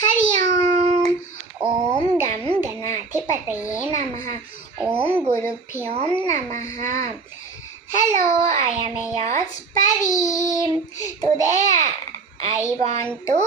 हरि ओम. ओम गम गणाधिपतये नमः. ओम गुरुभ्यो नमः. Hello, I am yours Pari. Today I want to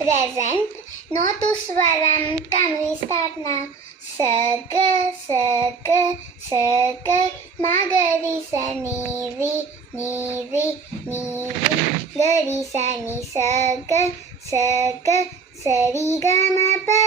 present Notuswaram. Can we start now? Saga, saga, saga, magari sa niri, niri, niri, gari sa ni saga, saga, sari gama pa,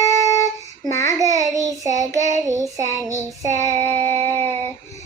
magari sa ni sa.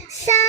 Sa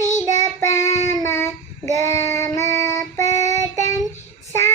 ni da pa ma ga ma pa da ni. Sa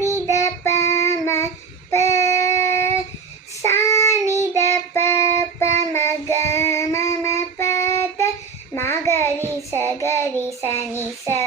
ni da pa ma pa. Sa ni da pa pa ma ga ma ma pa da. Ma ga ri sa ni sa.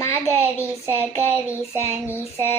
Ma ga ri sa ni sa.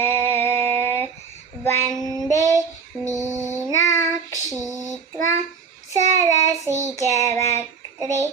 Vande Meenakshi Tvam Sarasijavaktre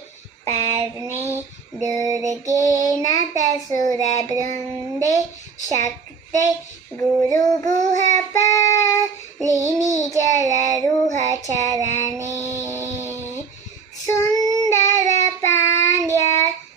Parne Durge Natasurabrunde Shakte Guru Guhapa Lini Jalaruha Charane Sundara Pandya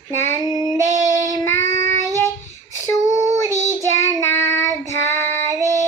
Nande Maye Suri Janardhare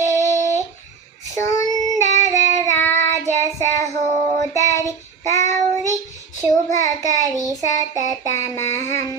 Sundara Raja Sahodari Gauri Shubhakari Satatamaham.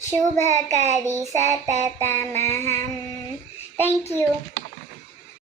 Shubhakari Satatamaham. Thank you.